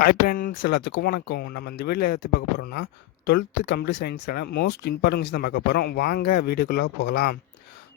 Hi friends, எல்லாத்துக்கும் வணக்கம். நம்ம இந்த வீடியோவில் எதை பார்க்க போகிறோம்னா 12th கம்ப்யூட்டர் சயின்ஸான மோஸ்ட் இம்பார்ட்டன்ட் கொஸ்டின் தான் பார்க்க போகிறோம். வாங்க வீடியோக்குள்ளே போகலாம்.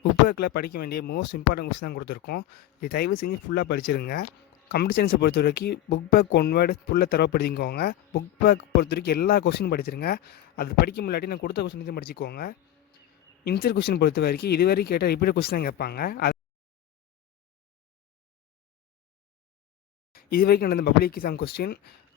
புக் பேக்கில் படிக்க வேண்டிய மோஸ்ட் இம்பார்ட்டன்ட் கொஸ்டின் தான் கொடுத்துருக்கோம். இது தயவு செஞ்சு ஃபுல்லாக படிச்சிருங்க. கம்ப்யூட்டர் சயின்ஸை பொறுத்த வரைக்கும் புக் பேக் ஒன் வேர்டு ஃபுல்லாக தரப்படுத்திக்கோங்க. புக் பேக் பொறுத்த வரைக்கும் எல்லா கொஸ்டினும் படிச்சிருங்க. அது படிக்க முன்னாடி நான் கொடுத்த கொஸ்டின் படிச்சுக்கோங்க. இன்சர் கொஸ்டின் பொறுத்த வரைக்கும் இதுவரைக்கும் கேட்டால் ரிப்பீட் கொஸ்டின் தான் கேட்பாங்க. இது வரைக்கும் நடந்த பப்ளிக் எக்ஸாம் கொஸ்டின்,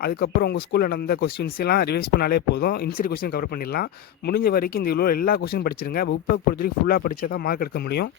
அதுக்கப்புறம் உங்கள் ஸ்கூலில் நடந்த கொஸ்டின்ஸ் எல்லாம் ரிவைஸ் பண்ணாலே போதும். இன்சைட் கொஸ்டின் கவர் பண்ணிடலாம். முடிஞ்ச வரைக்கும் இந்த இவ்வளோ எல்லா கொஸ்டின் படிச்சிருங்க. புக் பேக் பொறுத்த வரைக்கும் ஃபுல்லாக படித்தா தான் மார்க் எடுக்க முடியும்.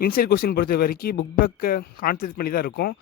இன்சைட் கொஸ்டின் பொறுத்த வரைக்கும் புக் பேக்கை கான்சென்ட்ரேட் பண்ணி தான் இருக்கும்.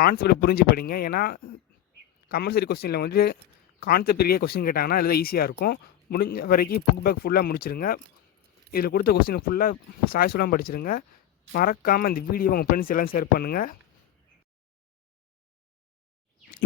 கான்செப்டை புரிஞ்சு படிங்க. ஏன்னா கம்பல்சரி கொஸ்டினில் வந்து கான்செப்ட் ரீதியாக கொஸ்டின் கேட்டாங்கன்னா அதில் ஈஸியாக இருக்கும். முடிஞ்ச வரைக்கும் புக் பேக் ஃபுல்லாக முடிச்சிருங்க. இதில் கொடுத்த கொஸ்டின் ஃபுல்லாக சாய்ஸோட படிச்சிருங்க. மறக்காமல் இந்த வீடியோ உங்கள் ஃப்ரெண்ட்ஸ் எல்லாம் ஷேர் பண்ணுங்கள்.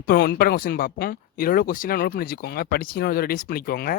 இப்போ இம்பார்ட்டன்ட் கொஸ்டின் பார்ப்போம். இதோட கொஸ்டினாக நோட் பண்ணி வச்சுக்கோங்க. படிச்சிங்கன்னா ஒரு ரெடியூஸ் பண்ணிக்கோங்க.